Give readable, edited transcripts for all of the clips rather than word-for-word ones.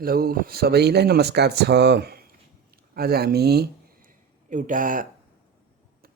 Hello सबैलाई नमस्कार छ। आज हामी एउटा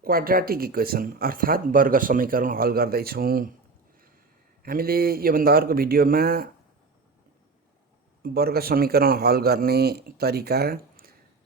क्वाड्राटिक इक्वेसन अर्थात् वर्ग समीकरण हल गर्दैछौँ। हामीले योभन्दा अर्को भिडियोमा वर्ग समीकरण हल गर्ने तरिका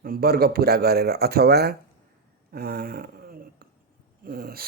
वर्ग पुरा गरेर अथवा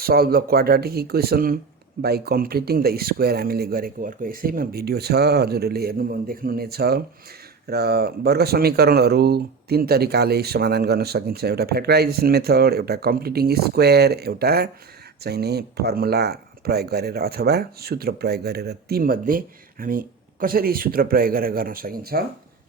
solve the quadratic equation by completing the square हामीले गरेको अर्को यसैमा भिडियो छ, हजुरहरूले हेर्नु देख्नु नै छ। र वर्ग समीकरणहरू तीन तरिकाले समाधान गर्न सकिन्छ। एउटा फ्याक्टराइजेसन मेथड, एउटा कम्प्लिटिङ स्क्वायर, एउटा चाहिने फर्मुला प्रयोग गरेर अथवा सूत्र प्रयोग गरेर। तीमध्ये हामी कसरी सूत्र प्रयोग गरेर गर्न सकिन्छ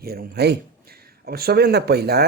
हेरौँ है। अब सबैभन्दा पहिला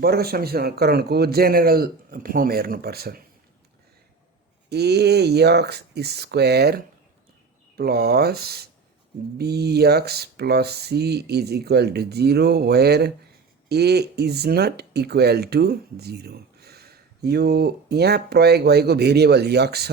वर्ग समीकरणको जेनरल फर्म हेर्नुपर्छ। ax square plus bx plus c is equal to 0 where a is not equal to 0। यो यहाँ प्रयोग भएको भेरिएबल x छ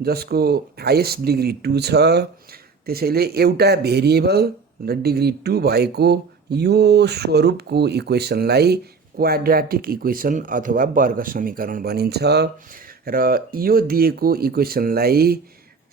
जसको हाइएस्ट डिग्री 2 छ। त्यसैले एउटा भेरिएबल र डिग्री 2 भएको यो स्वरूपको इक्वेसनलाई क्वाड्राटिक इक्वेसन अथवा वर्ग समीकरण भनिन्छ। र यो दिएको इक्वेसनलाई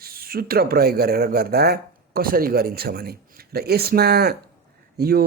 सूत्र प्रयोग गरेर गर्दा कसरी गरिन्छ भने, र यसमा यो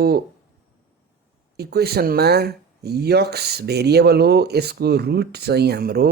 इक्वेसनमा x भेरिएबल हो, यसको रुट चाहिँ हाम्रो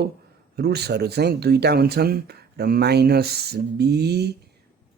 रुट्सहरू चाहिँ दुईटा हुन्छन् र minus B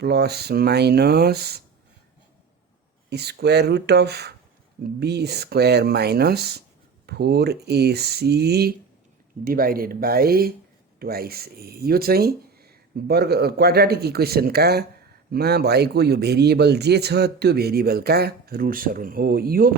plus minus square root of B square minus 4ac divided by twice A. यो चाहिँ वर्ग क्वाड्राटिक इक्वेसनका मा भएको यो भेरिएबल जे छ त्यो भेरिएबलका रुट्सहरू हो। यो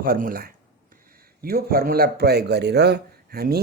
फर्मुला प्रयोग गरेर हामी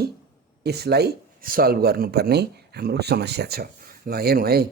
यसलाई सल्भ गर्नुपर्ने हाम्रो समस्या छ। ल हेरौँ है।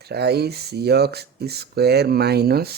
Thrice x square minus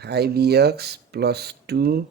5x plus 2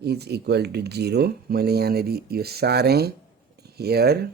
is equal to 0। मैले यहाँनिर यो सारेँ हियर।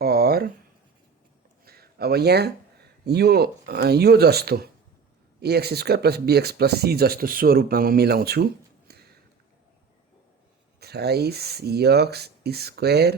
और अब यहाँ यो जस्तो ax square plus bx plus c जस्तो स्वरूपमा म मिलाउँछु। Thrice x square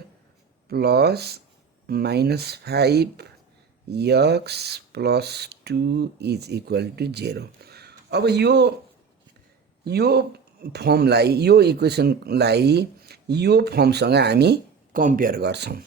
plus minus 5x plus 2 is equal to 0। अब यो फर्मलाई, यो इक्वेसनलाई यो फर्मसँग हामी कम्पेयर गर्छौँ।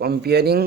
comparing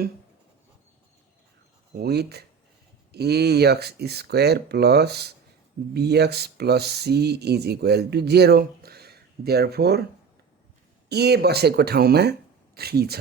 with ax square plus bx plus c is equal to 0। therefore a बसेको ठाउँमा 3 छ।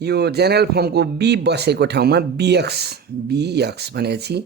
यो जेनरल फर्मको b बसेको ठाउँमा bx भनेपछि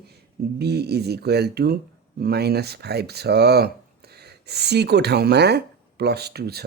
b is equal to minus 5 छ। c को ठाउँमा प्लस 2 छ।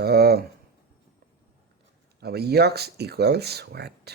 अब x इक्वल्स वाट?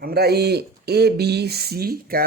हाम्रा यी ABC का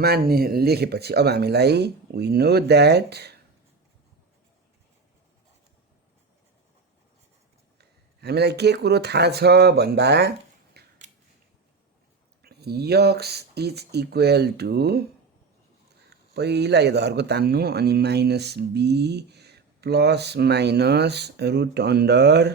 मान लेखेपछि अब हामीलाई वी नो द्याट हामीलाई के कुरो थाहा छ भन्दा x इज इक्वल टु पहिला यो धरको तान्नु अनि minus b plus minus root under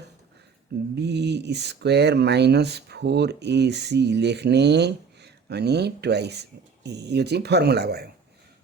b square minus 4ac लेख्ने अनि ट्वाइस ए। यो चाहिँ फर्मुला भयो।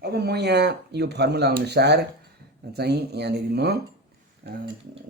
अब म यहाँ यो फर्मुला अनुसार चाहिँ यहाँनिर म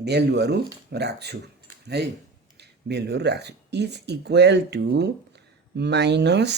भ्यालुहरू राख्छु है। भ्यालुहरू राख्छु इज इक्वल टु माइनस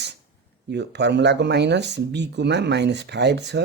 यो फर्मुलाको माइनस बी कोमा माइनस 5 छ,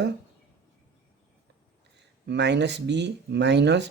माइनस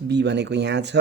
बी भनेको यहाँ छ,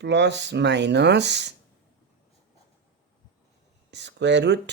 plus minus square root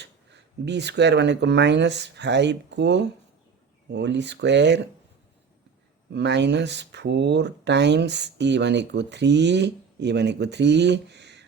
b square भनेको माइनस 5 को whole square minus 4 times a भनेको 3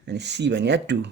अनि सी भने 2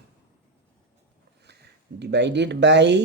divided by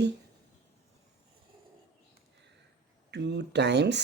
2 times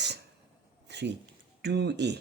3 2a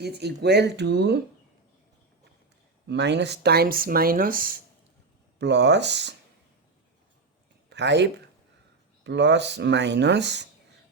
is equal to minus times minus plus 5 plus minus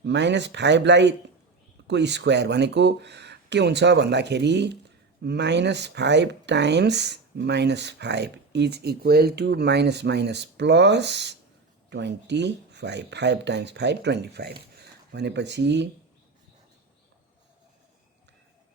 -5 लाई को स्क्वायर भनेको के हुन्छ भन्दाखेरि -5 times -5 is equal to minus minus plus 25 5 times 5 25 भनेपछि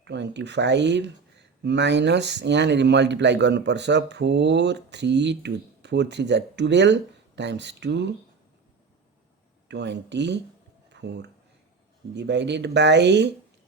25 माइनस यहाँनिर मल्टिप्लाई गर्नुपर्छ 4 3 2 4 3 जा 12 टाइम्स 2 24 divided by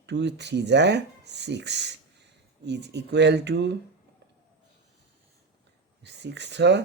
2 3 जा 6 is equal to 6 छ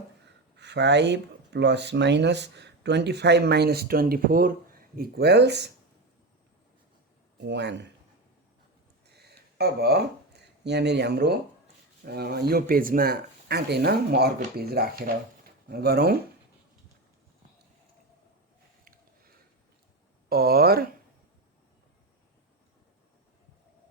5 plus minus 25 minus 24 equals 1 अब यहाँनिर हाम्रो यो पेजमा आँटेन म अर्को पेज राखेर गरौँ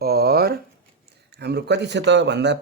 और हाम्रो कति छ त भन्दा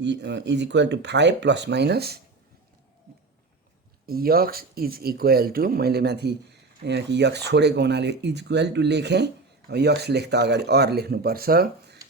is equal to 5 plus minus x is equal to मैले माथि यक्स छोडेको हुनाले इज इक्वल टु लेखेँ अब यक्स लेख्दा अगाडि अर लेख्नुपर्छ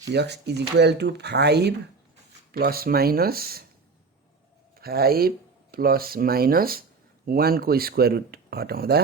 x is equal to 5 plus minus 5 plus minus 1 को स्क्वायर रुट हटाउँदा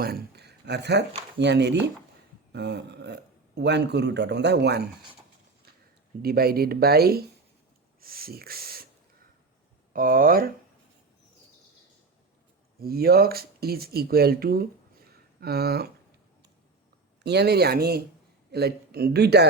1 अर्थात् यहाँनिर 1 को रुट हटाउँदा 1 डिवाइडेड बाई 6 और यक्स इज इक्वल टु यहाँनिर हामी यसलाई दुईटा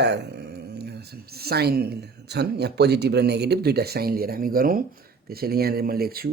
साइन छन् यहाँ पोजिटिभ र नेगेटिभ दुईटा साइन लिएर हामी गरौँ त्यसैले यहाँनिर म लेख्छु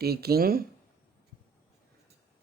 taking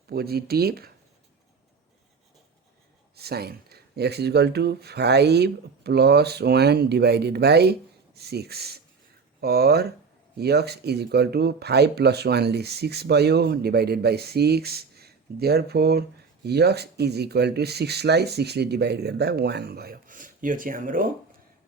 positive sign x is equal to 5 plus 1 divided by 6 और x is equal to 5 plus 1 ले 6 भयो divided by 6 therefore x is equal to 6 लाई 6 ले डिवाइड गर्दा 1 भयो यो चाहिँ हाम्रो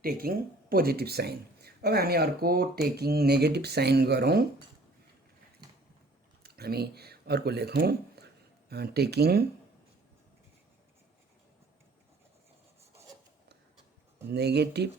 टेकिङ पोजिटिभ साइन अब हामी अर्को टेकिङ नेगेटिभ साइन गरौँ हामी अर्को लेखौँ टेकिङ नेगेटिभ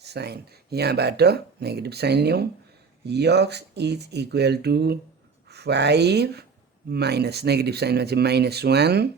साइन यहाँबाट नेगेटिभ साइन लियौँ x is equal to 5 minus negative साइनमा चाहिँ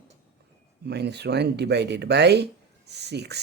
-1 डिवाइडेड बाई 6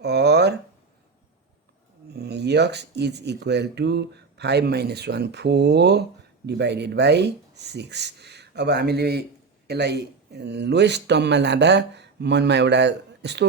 और x is equal to 5 minus 1 4 divided by 6 अब हामीले यसलाई लोएस्ट टर्ममा लाँदा मनमा एउटा यस्तो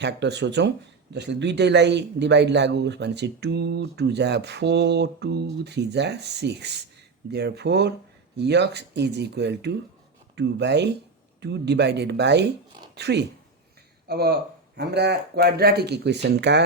फ्याक्टर सोचौँ जसले दुईटैलाई डिवाइड लागोस् भनेपछि 2 2 जा 4 2 3 जा 6 therefore x is equal to 2 divided by 3 अब हाम्रा क्वाड्रेटिक इक्वेसनका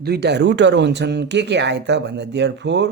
दुईटा रुटहरू हुन्छन् के आए त भन्दा therefore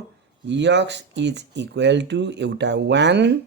x is equal to एउटा 1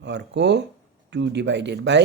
अर्को 2 divided by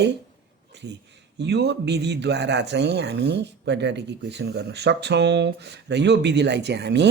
3 यो विधिद्वारा चाहिँ हामी क्वाड्रेटिक इक्वेसन गर्न सक्छौं र यो विधिलाई चाहिँ हामी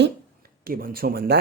के भन्छौं भन्दा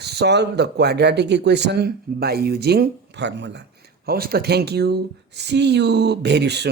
solve the quadratic equation by using formula हवस् त thank you see you very soon